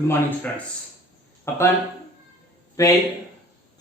Good morning students. आपण 12th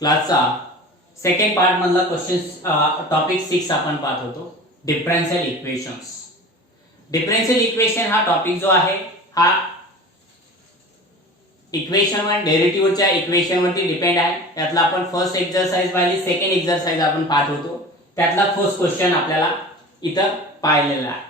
क्लासचा second part मधला क्वेश्चन टॉपिक 6 आपण पाहत होतो, डिफरन्शियल इक्वेशन्स. डिफरन्शियल इक्वेशन हा टॉपिक जो आहे हा इक्वेशनवर डेरिव्हेटिव्हच्या इक्वेशनवरती डिपेंड आहे. त्यातला आपण फर्स्ट एक्सरसाइज पाहिली, सेकंड एक्सरसाइज आपण पाहत होतो. त्यातला फर्स्ट क्वेश्चन आपल्याला इथं पाहिलेला आहे.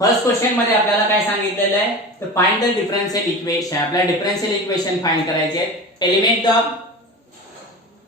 फर्स्ट क्वेश्चन मध्ये आपल्याला काय सांगितलेलं आहे, तर फाइंड द डिफरन्शियल इक्वेशन. आपल्याला डिफरन्शियल इक्वेशन फाइंड करायचे आहेत. Eliminate the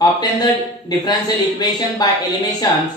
obtain the differential equation by elimination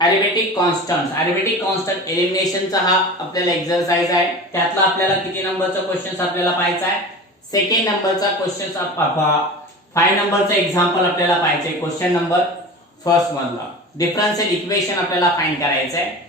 arithmetic constants. Arithmetic constant एलिमिनेशनचा हा आपल्याला एक्सरसाइज आहे. त्यातला आपल्याला किती नंबरचा क्वेश्चन आपल्याला पाहायचा आहे, सेकंड नंबरचा क्वेश्चन. 5 नंबरचा एक्झाम्पल आपल्याला पाहायचं आहे. क्वेश्चन नंबर फर्स्ट मधला डिफरन्शियल इक्वेशन आपल्याला फाइंड करायचं आहे.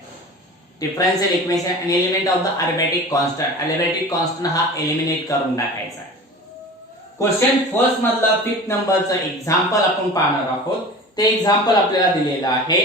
डिफरन्शियल इक्वेशन आणि element of the arithmetic constant. Arithmetic constant हा एलिमिनेट करून टाकायचा आहे. क्वेश्चन फर्स्ट मधला 5th नंबरचा एक्झाम्पल आपण पाहणार आहोत. ते एक्झाम्पल आपल्याला दिलेलं आहे.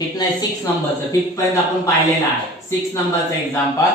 इथनं 6 नंबरचं 5th पर्यंत आपण पाहिलेलं आहे. 6 नंबरचा example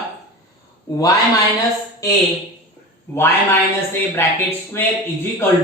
y minus a bracket square is equal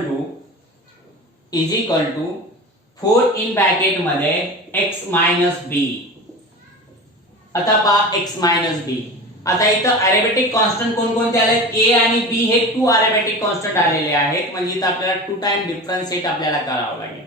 to 4 in bracket मध्ये x minus b. आता पहा x minus b. आता इथं अरिथमेटिक कॉन्स्टंट कोणकोणते आलेत, a आणि b हे 2 अरिथमेटिक कॉन्स्टंट आलेले आहेत. म्हणजे इथं आपल्याला 2 टाइम डिफरन्शिएट आपल्याला करावं लागेल.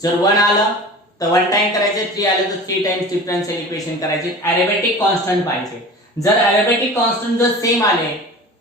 जर 1 आलं तर 1 टाइम करायचे, 3 आलं तर 3 टाइम्स डिफरन्शियल इक्वेशन करायचे. अरिथमेटिक कॉन्स्टंट पाहिजे. जर अरिथमेटिक कॉन्स्टंट जर सेम आले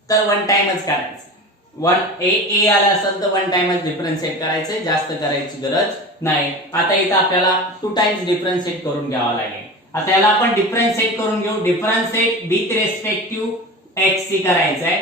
तर 1 टाइमच करायचं. 1 आला असेल तर 1 टाइमच डिफरन्शिएट करायचे, जास्त करायची गरज नाही. आता इथं आपल्याला 2 टाइम्स डिफरन्शिएट करून घ्यावं लागेल. आता याला आपण डिफरन्शिएट करून घेऊ. डिफरन्शिएट विथ रेस्पेक्टिव्ह x ची करायचं आहे.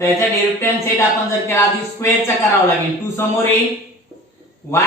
तर याचा डिफरन्शिएट आपण जर केला आधी स्क्वेअरचा करावा लागेल. 2 समोर येईल, y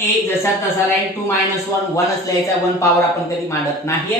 a जसा तसा राहील. 2 - 1 1च लिहायचा. 1 पॉवर आपण कधी मांडत नाहीये.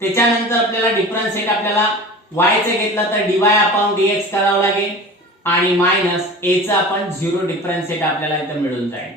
त्याच्यानंतर आपल्याला डिफरन्शिएट आपल्याला y चं घेतलं तर dy अपॉन dx करावं लागेल आणि मायनस a चं आपण 0 डिफरन्शिएट आपल्याला इथं मिळून जाईल.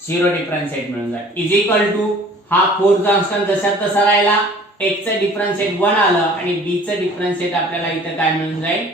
0 डिफरन्शिएट मिळून जाईल. इज इक्वल टू हा 4 कॉन्स्टंट जसा तसा राहिला. x चं डिफरन्शिएट 1 आलं आणि b चं डिफरन्शिएट आपल्याला इथं काय मिळून जाईल,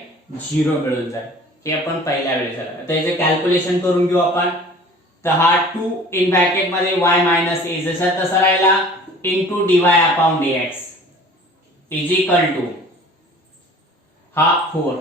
0 मिळून जाईल. हे आपण पहिल्या वेळेस झालं. आता याचे कॅल्क्युलेशन करून घेऊ आपण. तर हा 2 इन ब्रॅकेट मध्ये y मायनस a जसा तसा राहिला into dy upon dx is equal to हा 4.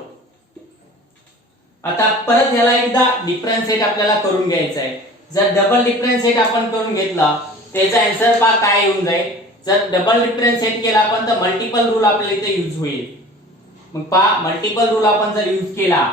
आता परत याला एकदा डिफरन्शिएट आपल्याला करून घ्यायचं आहे. जर डबल डिफरन्शिएट आपण करून घेतला त्याचा आन्सर पहा काय येऊन जाईल. जर डबल डिफरन्शिएट केला आपण तर मल्टिपल रूल आपल्याला इथे यूज होईल. मग पहा मल्टिपल रूल आपण जर यूज केला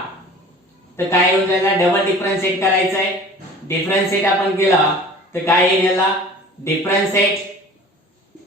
तर काय येऊन जाईल, डबल डिफरन्शिएट करायचं आहे. डिफरन्शिएट आपण केला तर काय येईल, याला डिफरन्शिएट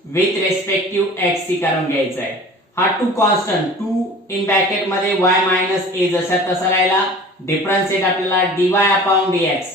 विथ रेस्पेक्टिव्ह x ची करून घ्यायचा आहे. हा 2 कॉन्स्टंट 2 इन ब्रॅकेट मध्ये y मायनस a जसा तसा राहिला. डिफरन्शिएट आपल्याला dy अपॉन dx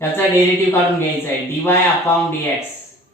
याचा डेरिव्हेटिव्ह काढून घ्यायचा आहे. dy upon dx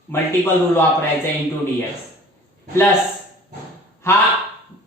multiple rule वापरायचा इनटू dx प्लस हा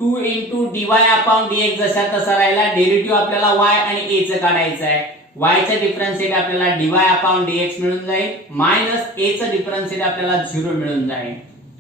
2 इनटू dy अपॉन dx जसा तसा राहिला. डेरिव्हेटिव्ह आपल्याला y आणि a चं काढायचं आहे. y चं डिफरन्शिएट आपल्याला dy अपॉन dx मिळून जाईल मायनस a चं डिफरन्शिएट आपल्याला 0 मिळून जाईल.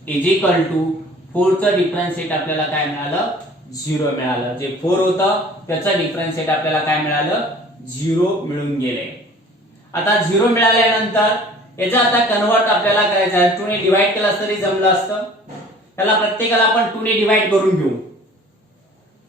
इज इक्वल टू 4 चं डिफरन्शिएट आपल्याला काय मिळालं, 0 मिळालं. जे 4 होतं त्याचं डिफरन्शिएट आपल्याला काय मिळालं, 0 मिळून गेले. आता 0 मिळाल्यानंतर याचा आता कन्वर्ट आपल्याला करायचं आहे. 2 ने डिवाइड केला तरी जमलं असतं. त्याला प्रत्येकाला आपण 2 ने डिवाइड करून घेऊ.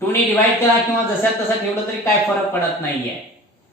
2 ने डिवाइड केला किंवा जसा तसा ठेवलं तरी काय फरक पडत नाहीये.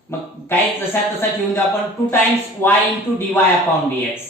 मग काय जसा तसा ठेवून द्या आपण. 2 times y into dy upon dx.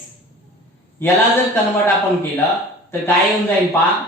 याला जर कन्वर्ट आपण केलं तर काय येऊन जाईल पहा.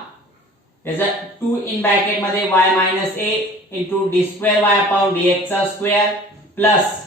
याचा 2 इन ब्रॅकेट मध्ये y minus a into d square y upon dx चा स्क्वेअर प्लस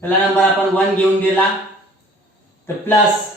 त्याला नंबर आपण 1 घेऊन दिला तर प्लस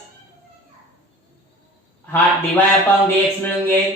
हा dy अपॉन dx मिळून घेईल.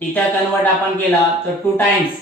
इथं कन्वर्ट आपण केला तर 2 टाइम्स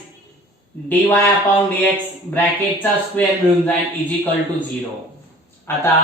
dy अपॉन dx ब्रॅकेटचा स्क्वेअर मिळून जाईल इज इक्वल टू 0. आता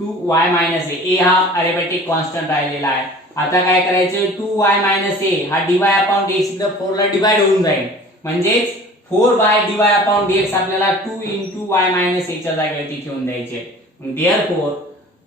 2y मायनस a हा अरिथमेटिक कॉन्स्टंट राहिलेला आहे. आता काय करायचं, 2y मायनस a हा dy अपॉन dx इथं 4 ला डिवाइड होऊन जाईल. म्हणजेच 4 बाय dy अपॉन dx आपल्याला 2 इनटू y मायनस a च्या जागेवरती ठेवून द्यायचे. Therefore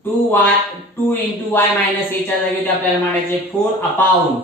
2 into y minus a च्या जागेवरती आपल्याला मांडायचे 4 upon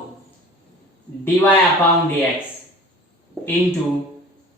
dy upon dx into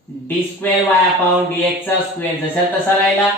D square Y upon D X चा स्क्वेअर जसा तसा राहिला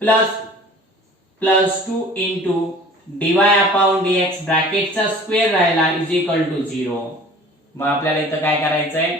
plus 2 into dy upon dx ब्रॅकेटचा स्क्वेअर राहिला इज इक्वल टू 0. मग आपल्याला इथं काय करायचंय,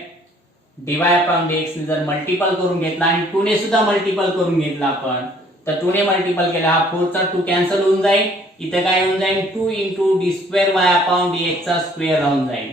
dy अपॉन dx ने जर मल्टिपल करून घेतला आणि 2 ने सुद्धा मल्टिपल करून घेतला आपण, तर 2 ने मल्टिपल केला हा 4 चा 2 कॅन्सल होऊन जाईल. इथे काय होऊन जाईल 2 into D square Y upon dx चा स्क्वेअर राहून जाईल.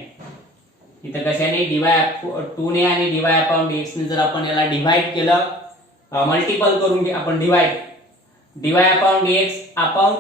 इथं कशाने 2 ने आणि dy अपॉन dx ने जर आपण याला डिवाइड केलं, मल्टिपल करून आपण dy अपॉन dx अपॉन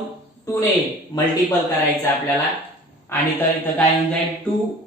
2 ने मल्टिपल करायचं आपल्याला, आणि तर इथं काय होऊन जाईल 2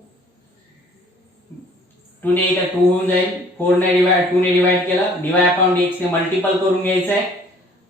ने इथं 2 होऊन जाईल. 2 ने डिवाइड केलं, dy अपॉन dx ने मल्टिपल करून घ्यायचंय.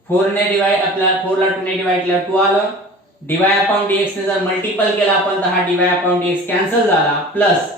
4 ने डिवाइड आपल्याला 4 ला 2 ने डिवाइड केलं 2 आलं. dy अपॉन dx ने जर मल्टिपल केला आपण तर हा dy अपॉन dx कॅन्सल झाला, प्लस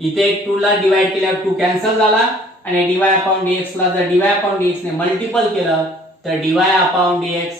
इथे 2 ला डिवाइड केल्यावर 2 कॅन्सल झाला, आणि dy अपॉन dx ला जर dy अपॉन dx ने मल्टिपल केलं तर dy अपॉन dx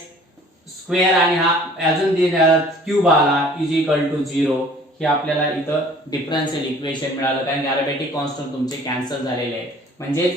स्क्वेअर आणि हा अजून क्यूब आला इज इक्वल टू 0. हे आपल्याला इथं डिफरन्शियल इक्वेशन मिळालं, कारण अरिथमेटिक कॉन्स्टंट तुमचे कॅन्सल झालेले आहेत. म्हणजे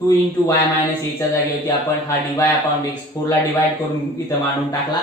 2 इंटू वाय मायनस ए च्या जागेवरती आपण हा dy अपॉन dx 4 ला डिवाइड करून इथं मांडून टाकला.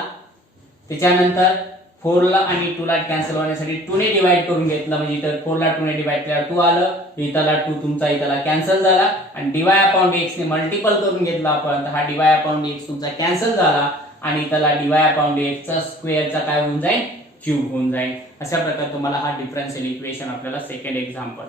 त्याच्यानंतर 4 ला आणि 2 ला कॅन्सल होण्यासाठी 2 ने डिवाइड करून घेतलं, म्हणजे इथं 4 ला 2 ने डिवाइड केल्यावर 2 आलं, इथला 2 तुमचा इथला कॅन्सल झाला, आणि dy अपॉन dx ने मल्टिपल करून घेतला आपण तर हा dy अपॉन dx तुमचा कॅन्सल झाला, आणि त्याला dy अपॉन dx चा स्क्वेअरचा काय होऊन जाईल क्यूब होऊन जाईल. अशा प्रकारे तुम्हाला हा डिफरन्शियल इक्वेशन आपल्याला सेकंड एक्झाम्पल.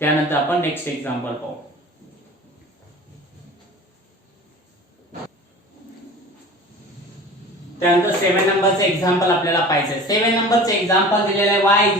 त्यानंतर आपण नेक्स्ट एक्झाम्पल पाहू. त्यानंतर 7 नंबरचं एक्झाम्पल आपल्याला पाहायचं. 7 नंबरचं एक्झाम्पल दिलेलं आहे y a +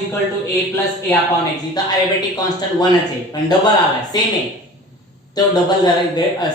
a upon x. इथं अरिथमेटिक कॉन्स्टंट 1 आहे पण डबल आला सेम आहे, तो डबल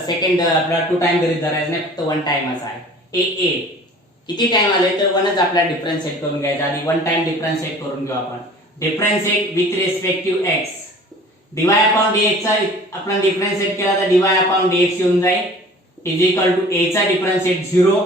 सेकंड आपल्याला 2 टाइम गरीत धरायचं नाही, फक्त 1 टाइमच आहे. a किती टाइम आले तर 1च आपल्याला डिफरन्शिएट करून घ्यायचा. आधी 1 टाइम डिफरन्शिएट करून घेऊ आपण. Differentiate with respect to x. dy upon dx चा आपण डिफरन्शिएट केला तर dy अपॉन dx येऊन जाईल इज इक्वल टू a चा डिफरन्शिएट 0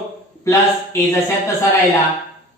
प्लस a जसा तसा राहिला,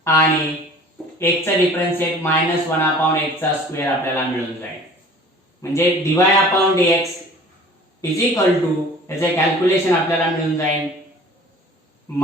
आणि x चा डिफरन्शिएट -1 अपॉन x चा स्क्वेअर आपल्याला मिळून जाईल. म्हणजे dy upon dx is equal to याचे कॅल्क्युलेशन आपल्याला मिळून जाईल -a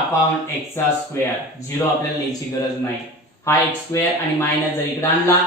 अपॉन x चा स्क्वेअर. 0 आपल्याला लिहायची गरज नाही. हा x स्क्वेअर आणि मायनस जर इकडे आणला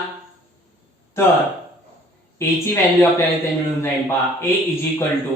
तर a ची व्हॅल्यू आपल्याला इथे मिळून जाईल. पहा a is equal to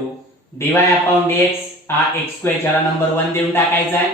dy upon dx, हा x स्क्वेअर च्याला नंबर 1 देऊन टाकायचा आहे.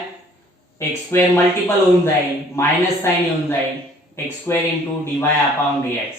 x स्क्वेअर मल्टिपल होऊन जाईल, मायनस साइन येऊन जाईल, x square into dy upon dx.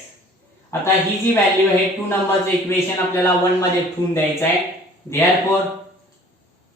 आता ही जी व्हॅल्यू आहे 2 नंबरचं इक्वेशन आपल्याला 1 मध्ये ठेवून द्यायचं आहे. Therefore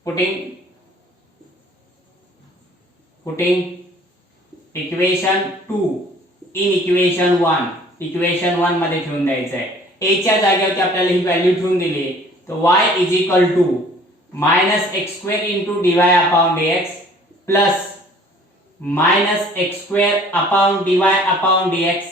putting equation 2 in equation 1, equation 1 मध्ये ठेवून द्यायचं आहे. a च्या जागेवरती आपल्याला ही व्हॅल्यू ठेवून दिली, तर y is equal to -x square into dy upon dx plus -x square upon dy upon dx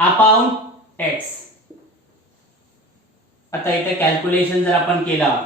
upon x. आता इथे कॅल्क्युलेशन जर आपण केलं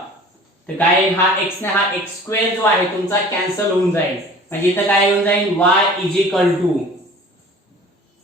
तर काय, हा x ने हा x स्क्वेअर जो आहे तुमचा कॅन्सल होऊन जाईल. म्हणजे इथं काय होऊन जाईल y इज इक्वल टू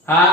हा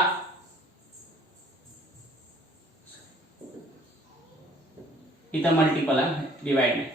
इथं मल्टिपल डिवाइड नाही,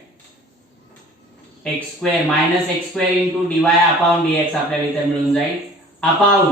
x square -x square into dy upon dx आपल्याला इथे मिळून जाईल, अपॉन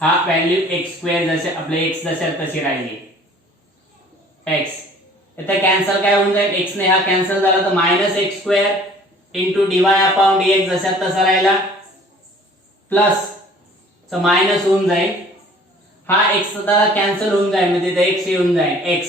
हा व्हॅल्यू x स्क्वेअर जसे आपले x जसे तशी राहिली x. इथे कॅन्सल काय होऊन जाईल, x ने हा कॅन्सल झाला तर -x square into dy upon dx जसा तसा राहिला, प्लस च मायनस होऊन जाईल, हा x सुद्धा कॅन्सल होऊन जाईल, म्हणजे ते x येऊन जाईल x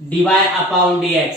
dy अपॉन dx.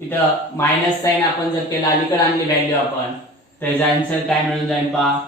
इथं मायनस साइन आपण जर केलं अलीकडे आणली व्हॅल्यू आपण, तर याचा आन्सर काय मिळून जाईल पहा,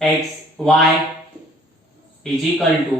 x y is equal to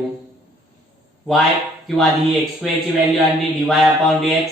y किंवा आधी x स्क्वेअर ची व्हॅल्यू आणली dy upon dx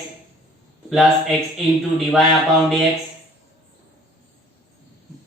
plus x into dy upon dx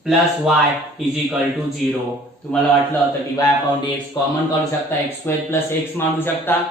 plus y is equal to 0. तुम्हाला वाटलं होतं dy अपॉन dx कॉमन काढू शकता, x स्क्वेअर प्लस x मांडू शकता,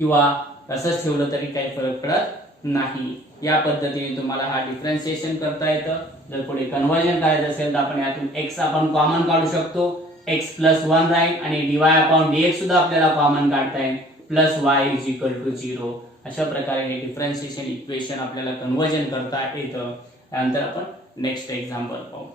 किंवा तसंच ठेवलं तरी काही फरक पडत नाही. या पद्धतीने तुम्हाला हा डिफरन्शिएशन करता येतं. जर पुढे कन्वर्जन करायचं असेल तर आपण यातून x आपण कॉमन काढू शकतो, x प्लस 1 राहील आणि dy अपॉन dx सुद्धा आपल्याला कॉमन काढता येईल plus y is equal to 0. अशा प्रकारे हे डिफरन्शिएशन इक्वेशन आपल्याला कन्वर्जन करता येतं. त्यानंतर आपण नेक्स्ट एक्झाम्पल पाहू.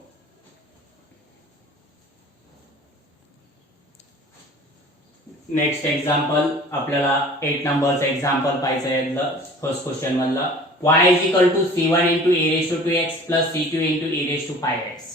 नेक्स्ट एक्झाम्पल आपल्याला 8 नंबरचं एक्झाम्पल पाहायचं आहे. फर्स्ट क्वेश्चन मधलं y is equal to c1 into e raise to 2x plus c2 into e raise to 5x.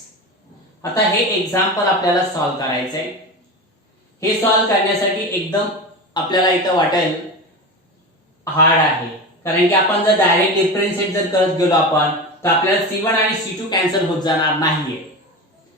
आता हे एक्झाम्पल आपल्याला सॉल्व्ह करायचं आहे. हे सॉल्व्ह करण्यासाठी एकदम आपल्याला इथं वाटेल हार्ड आहे, कारण की आपण जर डायरेक्ट डिफरन्शिएट जर करत गेलो आपण तर आपल्याला c1 आणि c2 कॅन्सल होत जाणार नाहीये,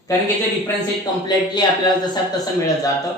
कारण की ते डिफरन्शिएट कम्प्लीटली आपल्याला जसं तसं मिळत जातं.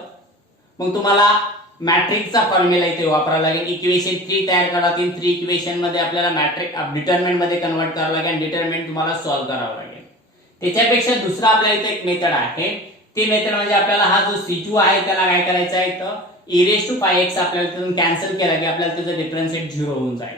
मग तुम्हाला मॅट्रिक्सचा फॉर्म्युला इथे वापरावा लागेल. इक्वेशन 3 तयार करावं लागेल. 3 इक्वेशन मध्ये आपल्याला मॅट्रिक्स डिटरमिनंट मध्ये कन्वर्ट करावं लागेल आणि डिटरमिनंट तुम्हाला सॉल्व्ह करावं लागेल. त्याच्यापेक्षा दुसरा आपल्या इथे एक मेथड आहे. ती मेथड म्हणजे आपल्याला हा जो c2 आहे त्याला काय करायचं आहे, तर e रेस टू 5x आपल्याला तिथून कॅन्सल केला की आपल्याला त्याचं डिफरन्शिएट 0 होऊन जाईल.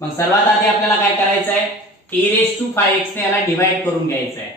मग सर्वात आधी आपल्याला काय करायचं आहे, e रेस टू 5x ने याला डिवाइड करून घ्यायचं आहे.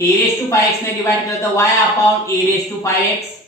e रेस टू 5x ने डिवाइड केलं तर y upon e raise to 5x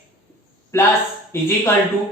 plus is equal to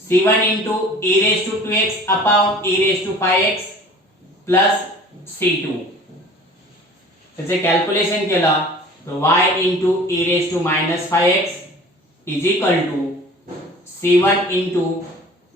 c1 into e raised to 2x upon e raised to 5x plus c2. त्याचे calculation केलं तर y into e raised to minus 5x is equal to c1 into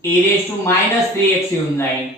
e raised to minus 3x येऊन जाईल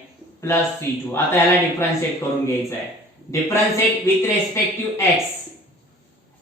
plus c2. आता याला differentiate करून घ्यायचं आहे. Differentiate with respect to x.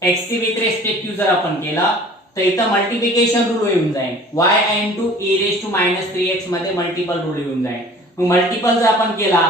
x ची विथ रिस्पेक्ट टू जर आपण केला तर इथं मल्टिप्लिकेशन रूल येऊन जाईल. y into e raised to minus 3x मध्ये मल्टिपल रूल येऊन जाईल. मग मल्टिपल जर आपण केला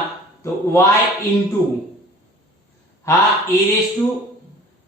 तर y into हा e raised to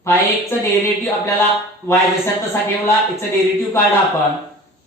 5x चा डेरिव्हेटिव्ह आपल्याला y जसा तसा ठेवला, याचा डेरिव्हेटिव्ह काढला आपण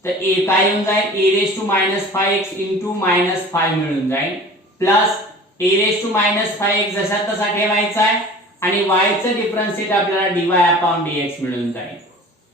तर काय येऊन जाईल, e raised to minus 5x into minus 5 मिळून जाईल plus e raised to minus 5x जसा तसा ठेवायचा आहे आणि y चा डिफरन्शिएट आपल्याला dy upon dx मिळून जाईल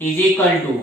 इज इक्वल टू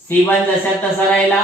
c1 जसा तसा राहिला,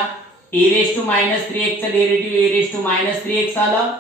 e raise to minus 3x चा derivative e raise to minus 3x आलं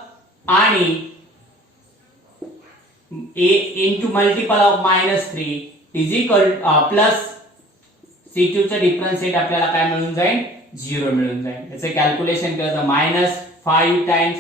आणि a into multiple of minus 3 is equal plus c2 चा डिफरन्शिएट आपल्याला काय मिळून जाईल, 0 मिळून जाईल. याचे कॅल्क्युलेशन केलं तर minus 5 times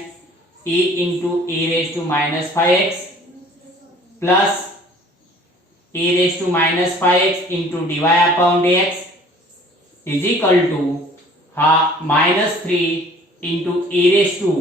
e into e raise to minus 5x plus e raised to minus 5x into dy upon dx is equal to हा minus 3 into e raised to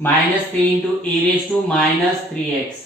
minus 3 into e raised to minus 3x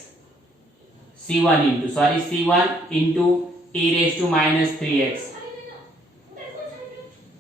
c1 into e raised to minus 3x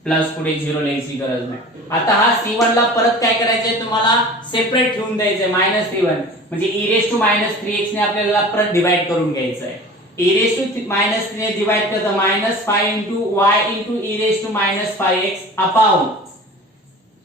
plus पुढे 0 लिहायची गरज नाही. आता हा c1 ला परत काय करायचंय, तुम्हाला सेपरेट ठेवून द्यायचंय मायनस 3 म्हणजे e raise to minus 3x ने आपल्याला परत डिवाइड करून घ्यायचं आहे. e रेस टू मायनस 3 ने डिवाइड केलं तर minus 5 into y into e raise to minus 5x upon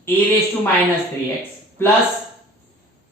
e raise to minus 3x plus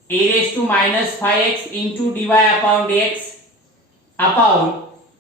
e raise to minus 5x into dy upon dx upon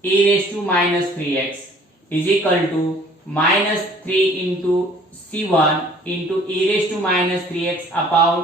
e raise to minus 3x is equal to minus 3 into c1 into e raised to minus 3x upon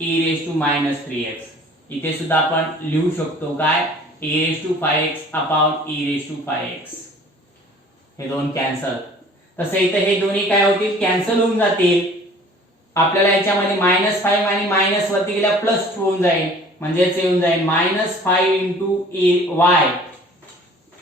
e raised to minus 3x. इथे सुद्धा आपण लिहू शकतो काय, e raised to 5x upon e raised to 5x. हे दोन cancel. तसे इथे हे दोन्ही काय होतील, कॅन्सल होऊन जातील. आपल्याला याच्यामध्ये -5 आणि मायनस वरती गेल्या प्लस होऊन जाईल, म्हणजेच येऊन जाईल -5 into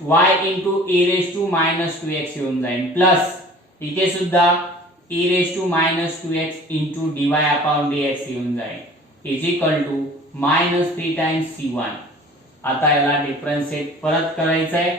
y into e raised to minus 2x येऊन जाईल प्लस इथे सुद्धा e raised to minus 2x into dy upon dx येऊन जाईल is equal to -3 times c1. आता याला डिफरन्शिएट परत करायचं आहे.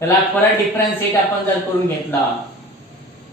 त्याला परत डिफरन्शिएट आपण जर करून घेतला,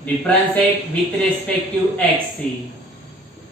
differentiate with respect to x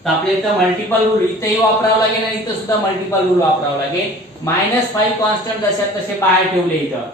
तर आपल्याला इथं मल्टिपल रूल इथेही वापरावं लागेल आणि इथं सुद्धा मल्टिपल रूल वापरावं लागेल. -5 कॉन्स्टंट जशा तसे बाहेर ठेवले, इथं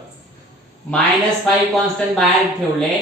-5 कॉन्स्टंट बाहेर ठेवले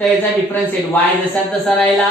तर याचा डिफरन्शिएट y जसा तसा राहिला,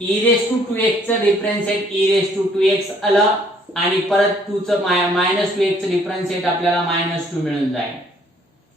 e रेस टू 2x चा differentiate e raise to 2x आलं आणि परत 2 चं -2x चं डिफरन्शिएट आपल्याला -2 मिळून जाईल.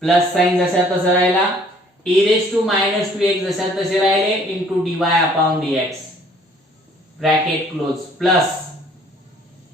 प्लस साइन जसा तसा राहिला, e रेस टू -2x जसा तसे राहिले into dy upon dx bracket close plus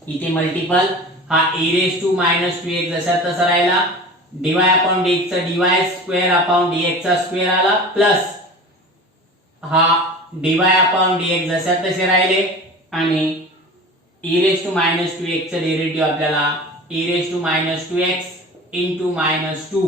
इथे मल्टिपल हा e रेस टू -2x जसा तसा राहिला dy अपॉन dx चा dy स्क्वेअर अपॉन dx चा स्क्वेअर आला प्लस हा dy अपॉन dx जशा तसे राहिले आणि e raise to minus 2x चा डेरिव्हेटिव्ह आपल्याला e raise to minus 2x into minus 2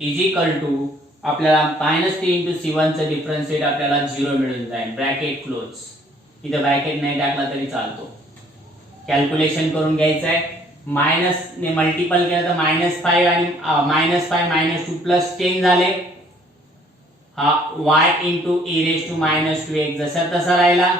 is equal to आपल्याला मायनस 3 इंटू c1 चा डिफरन्शिएट आपल्याला 0 मिळून जाईल. Bracket close. इथे ब्रॅकेट नाही टाकला तरी चालतो. कॅल्क्युलेशन करून घ्यायचं आहे. मायनस ने मल्टिपल केलं तर -5 आणि -5 -2 प्लस 10 झाले. हा y into e raise to minus 2x जसा तसा राहिला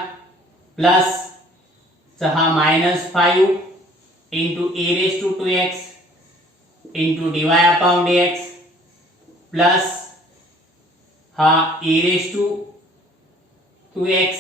प्लस हा -5 into e raise to 2x into dy upon dx plus हा e raise to 2x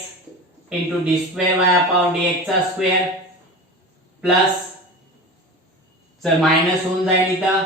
into d square y upon dx चा स्क्वेअर प्लस जर minus होऊन जाईल इथं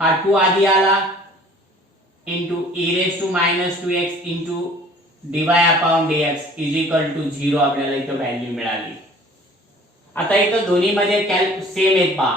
हा 2 आधी आला into e raise to minus 2x into dy upon dx is equal to 0 आपल्याला इथं व्हॅल्यू मिळाली. आता इथं दोन्ही मध्ये सेम आहेत पहा.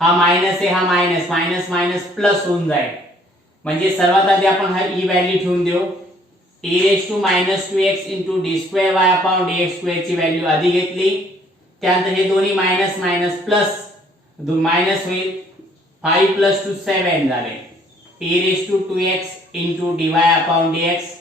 हा मायनस आहे, हा मायनस, मायनस मायनस प्लस होऊन जाईल. म्हणजे सर्वात आधी आपण ही व्हॅल्यू ठेवून देऊ. e raise to minus 2x into d square y upon dx square ची व्हॅल्यू आधी घेतली. त्यानंतर हे दोन्ही मायनस मायनस प्लस मायनस होईल. 5 प्लस 2 7 झाले. e raise to 2x into dy upon dx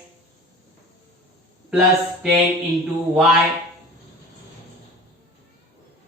plus 10 into y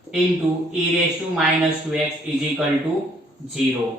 into e raise to minus 2x is equal to 0.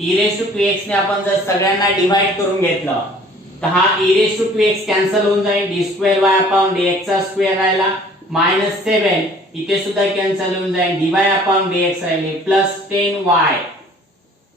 e raise to 2x ने आपण जर सगळ्यांना डिवाइड करून घेतलं तर हा e raise to 2x cancel होऊन जाईल. d square y upon dx चा स्क्वेअर राहिला -7 इथे सुद्धा कॅन्सल होऊन जाईल. dy अपॉन dx राहिले plus 10y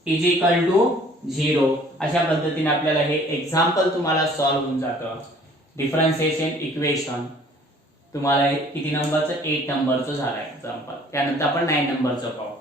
is equal to 0. अशा पद्धतीने आपल्याला हे एक्झाम्पल तुम्हाला सॉल्व्ह होऊन जातं. डिफरन्शिएशन इक्वेशन तुम्हाला किती नंबरचं 8 नंबरचं झालं एक्झाम्पल. त्यानंतर आपण 9 नंबरचं पाहू.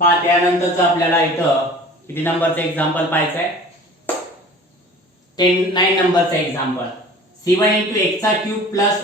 पहा त्यानंतरचं आपल्याला इथं किती नंबरचं एक्झाम्पल पाहायचं आहे. 9 नंबरचं एक्झाम्पल. c1 into x चा cube plus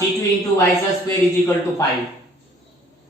c2 into y चा स्क्वेअर इज इक्वल टू 5.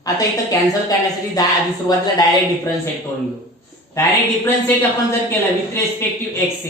आता इथं कॅन्सल करण्यासाठी आधी सुरुवातीला डायरेक्ट डिफरन्शिएट करून घेऊ. डायरेक्ट डिफरन्शिएट आपण जर केलं विथ रिस्पेक्टिव्ह x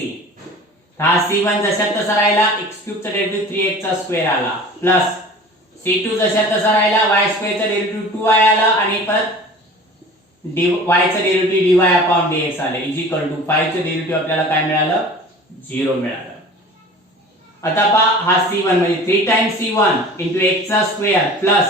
हा c1 जसा तसा राहिला x क्यूब चा डेरिव्हेटिव्ह 3x चा स्क्वेअर आला प्लस c2 जसा तसा राहिला y स्क्वेअर चा डेरिव्हेटिव्ह 2y आला आणि परत y चा डेरिव्हेटिव्ह dy अपॉन dx आले इज इक्वल टू 5 चे डेरिव्हेटिव्ह आपल्याला काय मिळालं 0 मिळालं. आता पहा हा c1 म्हणजे 3 टाइम्स c1 into x चा square plus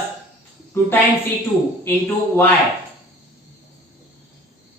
2 times c2 into y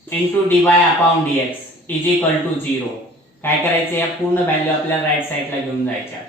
into dy upon dx is equal to 0. काय करायचं या पूर्ण व्हॅल्यू आपल्याला राईट साइडला घेऊन जायच्या.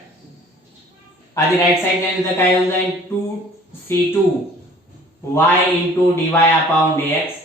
आधी राईट साइडला नंतर काय होऊन जाईल 2c2 y into dy upon dx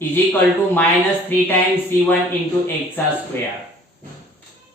is equal to -3 times c1 into x चा स्क्वेअर.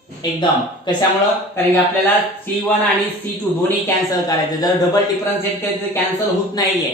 एकदम कशामुळे कारण की आपल्याला c1 आणि c2 दोन्ही कॅन्सल करायचे. जर डबल डिफरन्शिएट केले तर कॅन्सल होत नाहीये.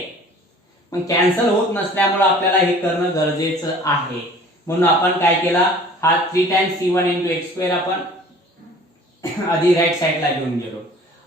मग कॅन्सल होत नसल्यामुळे आपल्याला हे करणं गरजेचं आहे. म्हणून आपण काय केला हा 3 times c1 into x square आपण आधी राईट साइडला घेऊन गेलो.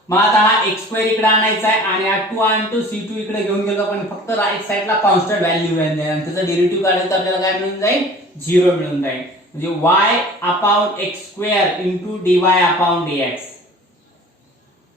मग आता हा x स्क्वेअर इकडे आणायचा आहे आणि हा 2 into c2 इकडे घेऊन गेलो पण फक्त राईट साइडला कॉन्स्टंट व्हॅल्यू मिळून जाईल आणि त्याचा डेरिव्हेटिव्ह काढायचं तर आपल्याला काय मिळून जाईल 0 मिळून जाईल. म्हणजे y upon x square into dy upon dx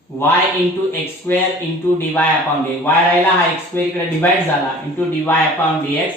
y into x square into dy upon dx y राहिला हा x स्क्वेअर इकडे डिवाइड झाला into dy upon dx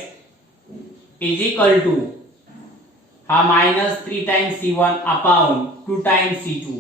is equal to हा -3 times c1 upon 2 times c2.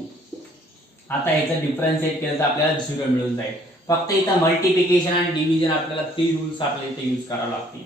आता याचं differentiate केलं तर आपल्याला 0 मिळून जाईल. फक्त इथं मल्टिप्लिकेशन आणि डिव्हिजन आपल्याला 3 रूल्स आपल्याला इथे यूज करावे लागतील.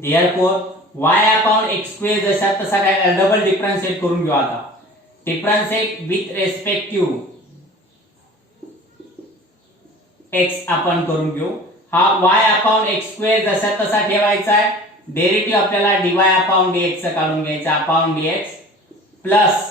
Therefore y upon x square जसा तसा डबल डिफरन्शिएट करून घेऊ. आता डिफरन्शिएट विथ रेस्पेक्टिव्ह x आपण करून घेऊ. हा y अपॉन x स्क्वेअर जसा तसा ठेवायचा आहे. डेरिव्हेटिव्ह आपल्याला dy अपॉन dx चा काढून घ्यायचा upon dx plus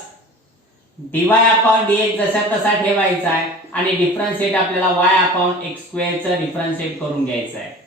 dy upon dx जसा तसा ठेवायचा आहे आणि डिफरन्शिएट आपल्याला y अपॉन x स्क्वेअर चा डिफरन्शिएट करून घ्यायचा आहे.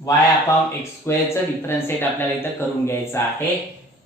y अपॉन x स्क्वेअर चा डिफरन्शिएट आपल्याला इथं करून घ्यायचा आहे.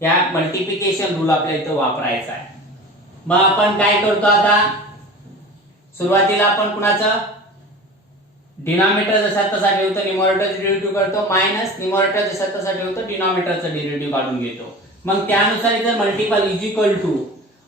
या मल्टिप्लिकेशन रूल आपल्याला इथं वापरायचा आहे. मग आपण काय करतो आता सुरुवातीला आपण कुणाचं डिनॉमिनेटर जसा तसा ठेवतो, न्यूमरेटरचं डेरिव्हेटिव्ह करतो, मायनस न्यूमरेटर जसा तसा ठेवतो, डिनॉमिनेटरचं डेरिव्हेटिव्ह काढून घेतो. मग त्यानुसार इथे मल्टिपल इज इक्वल टू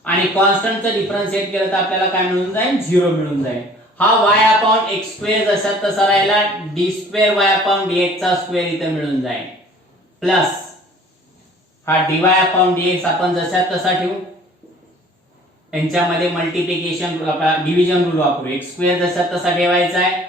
आणि कॉन्स्टंटचं डिफरन्शिएट केलं तर आपल्याला काय मिळून जाईल, 0 मिळून जाईल. हा y अपॉन x स्क्वेअर जसा तसा राहिला, d square y upon dx चा स्क्वेअर इथे मिळून जाईल, प्लस हा dy अपॉन dx आपण जसा तसा ठेवू, यांच्यामध्ये मल्टिप्लिकेशन रूल डिव्हिजन रूल वापरू. x स्क्वेअर जसा तसा ठेवायचा आहे,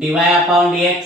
dy upon dx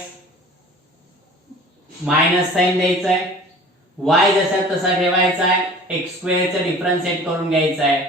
minus sign द्यायचा आहे, y जसा तसा ठेवायचा आहे, x स्क्वेअरचं डिफरन्शिएट करून घ्यायचा आहे,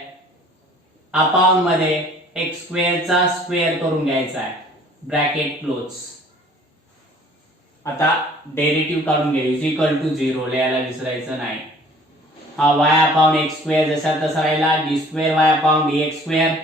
अपॉन मध्ये x स्क्वेअरचा स्क्वेअर करून घ्यायचा आहे, ब्रॅकेट क्लोज. आता डेरिव्हेटिव्ह काढून घ्या, इज इक्वल टू 0 लिहायला विसरायचं नाही. हा y अपॉन x स्क्वेअर जसा तसा राहिला, d square y upon dx square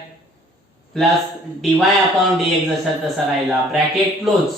plus dy upon dx जसा तसा राहिला, ब्रॅकेट क्लोज.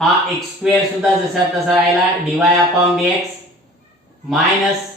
हा x स्क्वेअर सुद्धा जसा तसा राहिला, dy अपॉन dx मायनस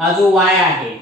हा जो y आहे,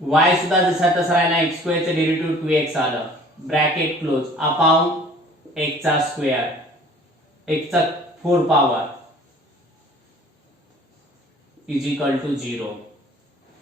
y सुद्धा जसा तसा राहिला, x स्क्वेअर चे डेरिव्हेटिव्ह 2x आलं, ब्रॅकेट क्लोज, अपॉन x चा स्क्वेअर, x चा 4 पॉवर इज इक्वल टू 0.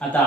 आता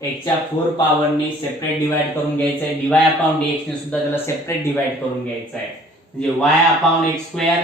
x च्या 4 पॉवर ने सेपरेट डिवाइड करून घ्यायचं आहे, dy अपॉन dx ने सुद्धा त्याला सेपरेट डिवाइड करून घ्यायचं आहे, म्हणजे y upon x square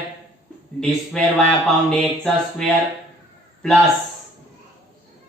d square y upon dx चा स्क्वेअर प्लस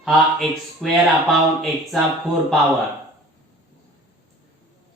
हा x स्क्वेअर अपॉन x चा 4 power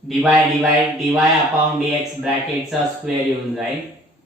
divide dy upon dx bracket चा स्क्वेअर येऊन जाईल,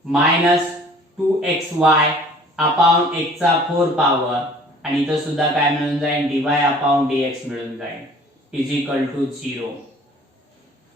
मायनस 2xy अपॉन x चा 4 पॉवर आणि इथं सुद्धा काय मिळून जाईल, dy अपॉन dx मिळून जाईल, इज इक्वल टू 0.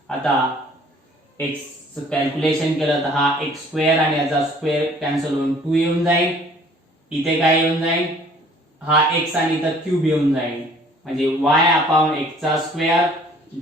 आता x कॅल्क्युलेशन केलं तर हा x स्क्वेअर आणि याचा स्क्वेअर कॅन्सल होऊन 2 येऊन जाईल, इथे काय येऊन जाईल, हा x आणि इथं क्यूब येऊन जाईल, म्हणजे y अपॉन x चा square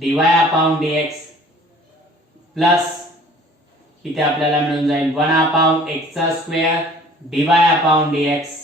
dy upon dx plus इथे आपल्याला मिळून जाईल 1 अपॉन x चा square dy upon dx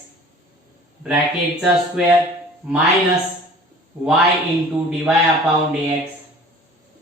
bracket चा square minus y into dy upon dx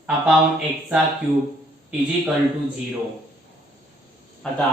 upon x चा क्यूब इज इक्वल टू 0. आता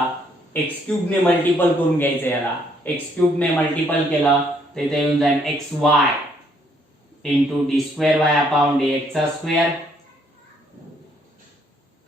x क्यूब ने मल्टिपल करून घ्यायचं याला, x क्यूब ने मल्टिपल केलं तर इथे येऊन जाईल xy into D square y upon dx चा स्क्वेअर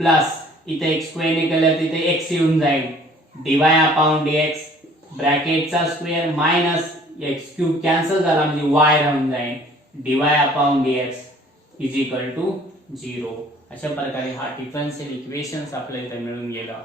प्लस इथे x स्क्वेअर ने केलं तिथे x येऊन जाईल, dy अपॉन dx ब्रॅकेट चा square minus x cube cancel झाला म्हणजे y राहून जाईल, dy upon dx is equal to 0. अशा प्रकारे हा डिफरन्शियल इक्वेशन्स आपल्याला इथे मिळून गेला.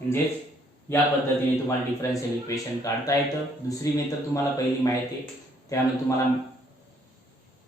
म्हणजेच या पद्धतीने तुम्हाला डिफरन्शियल इक्वेशन काढता येतं. दुसरी मेथड तुम्हाला पहिली माहिती आहे, त्यामुळे तुम्हाला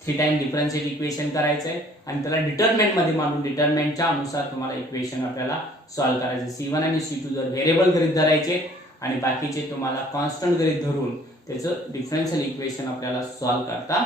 3 टाइम डिफरन्शियल इक्वेशन करायचं आहे आणि त्याला डिटरमिनंट मध्ये मांडून डिटरमिनंटच्या अनुसार तुम्हाला इक्वेशन आपल्याला सॉल्व्ह करायचे. C1 आणि C2 जर व्हेरिएबल गृहीत धरायचे आणि बाकीचे तुम्हाला कॉन्स्टंट गृहीत धरून त्याचं डिफरन्शियल इक्वेशन आपल्याला सॉल्व्ह करता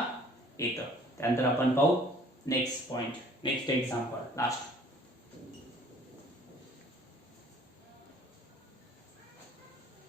येतं. त्यानंतर आपण पाहू next point, next example, last.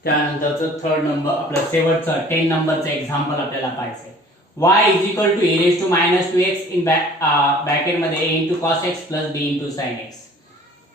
त्यानंतरचं 3rd नंबर आपलं शेवटचं 10 नंबरचं एक्झाम्पल आपल्याला पाहायचं आहे. y is equal to a raised to minus 2x in bracket मध्ये a into cos x plus b into sin x.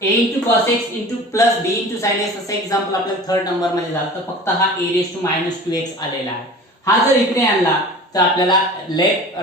a into cos x into plus b into sin x असं example आपल्याला 3rd number मध्ये झालं, तर फक्त हा a raised to minus 2x आलेला आहे. हा जर इकडे आणला तर आपल्याला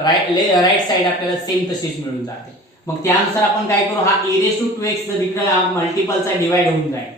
राईट साइड आपल्याला सेम तशीच मिळून जाते. मग त्यानुसार आपण काय करू, हा a raised to 2x जर इकडे मल्टिपलचा डिवाइड होऊन जाईल,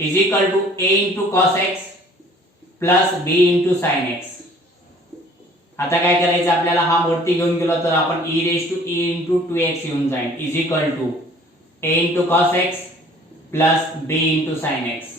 is equal to a into cos x plus b into sin x. आता काय करायचं आपल्याला, हा वरती घेऊन गेलो तर आपण e raised to e into 2x येऊन जाईल, is equal to a into cos x plus b into sin x.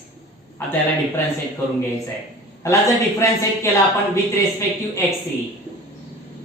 आता याला डिफरन्शिएट करून घ्यायचं आहे. याला जर डिफरन्शिएट केला आपण विथ रिस्पेक्टिव्ह x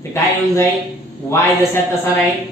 तर काय येऊन जाईल, y जसा तसा राहील,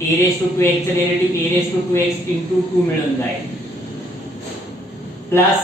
e raised to 2x चे derivative e raised to 2x into 2 मिळून जाईल, plus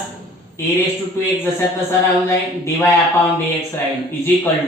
e raised to 2x जसा तसा राहून जाईल, dy upon dx राहील, इज इक्वल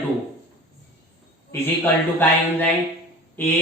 टू काय येऊन जाईल, a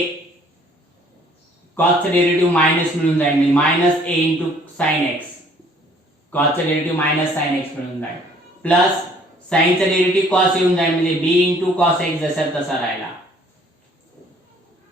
cos चे डेरिव्हेटिव्ह मायनस मिळून जाईल, म्हणजे minus a into sin x, cos चे डेरिव्हेटिव्ह मायनस sin x मिळून जाईल, प्लस sin चे डेरिव्हेटिव्ह cos येऊन जाईल, म्हणजे b into cos x जसा तसा राहिला.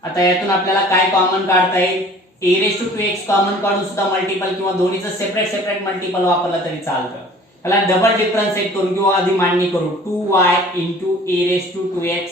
आता यातून आपल्याला काय कॉमन काढता येईल, ए रेस टू 2x कॉमन काढून सुद्धा मल्टिपल किंवा दोन्हीचं सेपरेट मल्टिपल वापरलं तरी चालतं. त्याला डबल डिफरन्शिएट करून किंवा आधी मांडणी करू 2y into a raised to 2x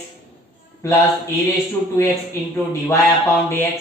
plus a raised to 2x into dy upon dx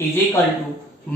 is equal to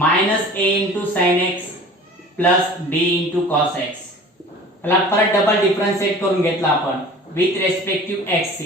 minus a into sin x plus b into cos x. त्याला परत डबल डिफरन्शिएट करून घेतला आपण विथ रेस्पेक्टिव्ह x c.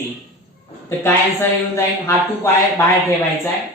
तर काय answer येऊन जाईल, हा 2 बाहेर ठेवायचा आहे.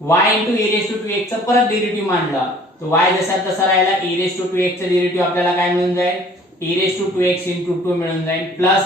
y into e raised to 2x चा परत डेरिव्हेटिव्ह मांडला तर y जसा तसा राहिला, e raised to 2x चा डेरिव्हेटिव्ह आपल्याला काय मिळून जाईल, e raised to 2x into 2 मिळून जाईल plus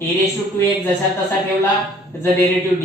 e raised to 2x जसा तसा ठेवला त्याचा derivative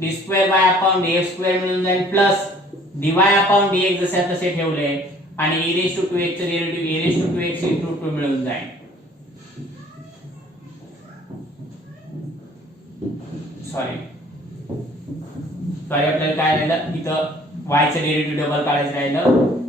d square y upon dx square मिळून जाईल प्लस dy upon dx जसा तसे ठेवले आणि e raised to 2x चा derivative e raised to 2x into 2 मिळून जाईल. सॉरी आपल्याला काय राहिलं इथं y चं डेरिव्हेटिव्ह डबल काढायचं राहिलं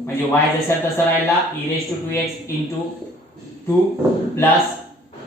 म्हणजे y जसा तसा राहिला e raised to 2x into 2 plus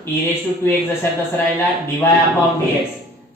e raised to 2x जसा तसा राहिला dy upon dx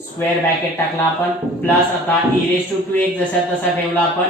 square bracket टाकला आपण प्लस आता e raised to 2x जसा तसा ठेवला आपण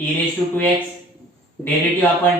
e raised to 2x derivative आपण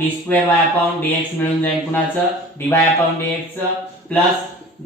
d square y upon dx मिळून जाईल कुणाचं dy upon dx चं प्लस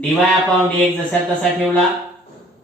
dy upon dx जसा तसा ठेवला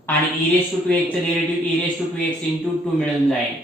आणि e raised to 2x चं derivative e raised to 2x into 2 मिळून जाईल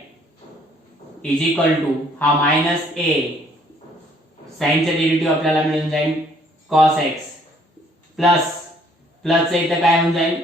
इज इक्वल टू हा मायनस a sin चं डेरिव्हेटिव्ह आपल्याला मिळून जाईल cos x प्लस चं इथं काय होऊन जाईल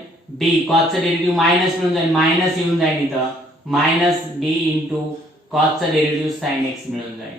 b cos चं डेरिव्हेटिव्ह मायनस मिळून जाईल मायनस येऊन जाईल इथं मायनस b into cos चं डेरिव्हेटिव्ह sin x मिळून जाईल.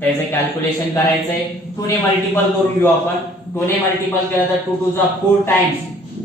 त्याचे कॅल्क्युलेशन करायचंय 2 ने मल्टिपल करून घेऊ आपण 2 ने मल्टिपल केलं तर 2 टू चा 4 times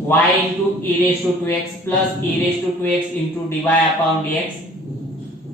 y into e raised to 2x plus e raised to 2x into dy upon dx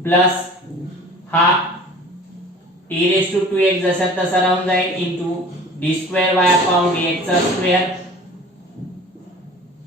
plus हा e raised to 2x जसा तसा राहून जाईल into d square y upon dx चा स्क्वेअर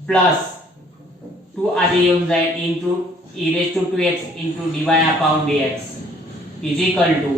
प्लस 2 आधी येऊन जाईल into e raised to 2x into dy upon dx is equal to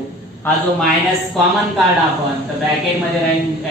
हा जो मायनस कॉमन काढला आपण तर ब्रॅकेट मध्ये राहील a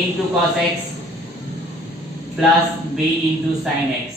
into cos x plus b into sin x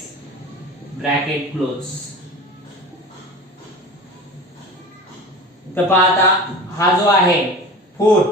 bracket close. तर पहा आता हा जो आहे 4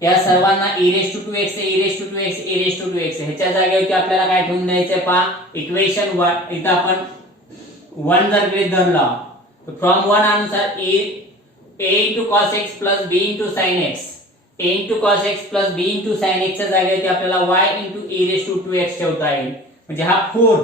या सर्वांना e raised to 2x e raised to 2x e raised to 2x ह्याच्या जागेवरती आपल्याला काय ठेवून द्यायचंय पहा इक्वेशन 1 इथं आपण 1 जर गृहीत धरला तर फ्रॉम 1 अनुसार a into cos x plus b into sin x a into cos x plus b into sin x च्या जागेवरती आपल्याला y into e raised to 2x ठेवता येईल म्हणजे हा 4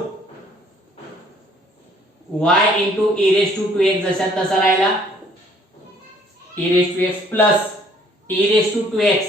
y into e raised to 2x जसा तसा राहिला e raised to x plus e raised to 2x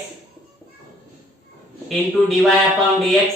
into dy upon dx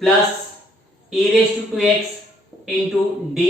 plus e raised to 2x into d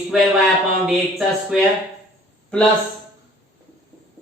square y upon dx चा square plus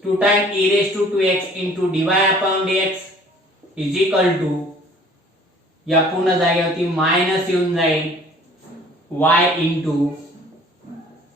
2 times e raised to 2x into dy upon dx is equal to या पूर्ण जागेवरती minus येऊन जाईल y into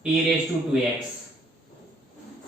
e raised to 2x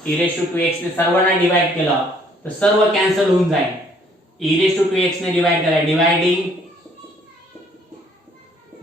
e raised to 2x ने सर्वांना divide केलं तर सर्व कॅन्सल होऊन जाईल e raised to 2x ने डिवाइड केला dividing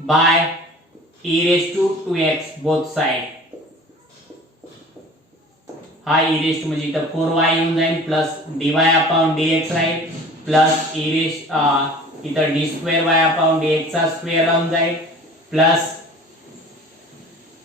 by e raised to 2x both side हा e raised to म्हणजे इथं 4y येऊन जाईल प्लस dy upon dx राहील प्लस e raised इथं d square y upon dx चा स्क्वेअर राहून जाईल plus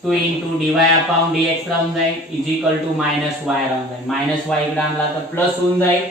2 into dy upon dx राहून जाईल is equal to minus y राहून जाईल मायनस y इकडे आणला तर प्लस होऊन जाईल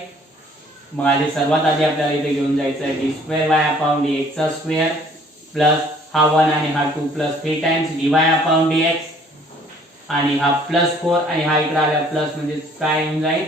मग आधी सर्वात आधी आपल्याला इथे घेऊन जायचं आहे d square y upon dx चा स्क्वेअर प्लस हा 1 आणि हा 2 plus 3 times dy upon dx आणि हा प्लस 4 आणि हा इकडे आला प्लस म्हणजे काय येऊन जाईल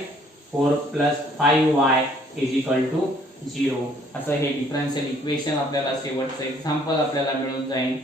4 plus 5y is equal to 0 असं हे डिफरन्शियल इक्वेशन आपल्याला शेवटचं एक्झाम्पल आपल्याला मिळून जाईल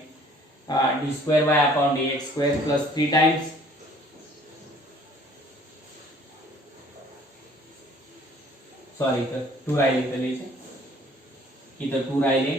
d square y upon dx square plus 3 times sorry इथं 2 राहिले तर इथं 2 राहिले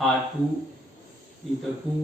हा 2 इथं 2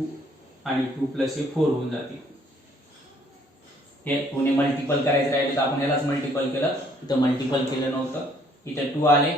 आणि 2 प्लस 4 होऊन जाते हे 2 ने मल्टिपल करायचं राहिले तर आपण यालाच मल्टिपल केलं इथं मल्टिपल केलं नव्हतं इथं 2 आले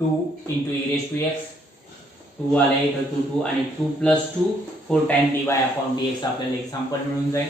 2 into e raised to x 2 आले तर 2 आणि 2 + 2 4 टाइम dy अपॉन dx आपल्याला एक्झाम्पल मिळून जाईल.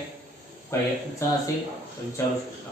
काही अडचण असेल तर विचारू शकता.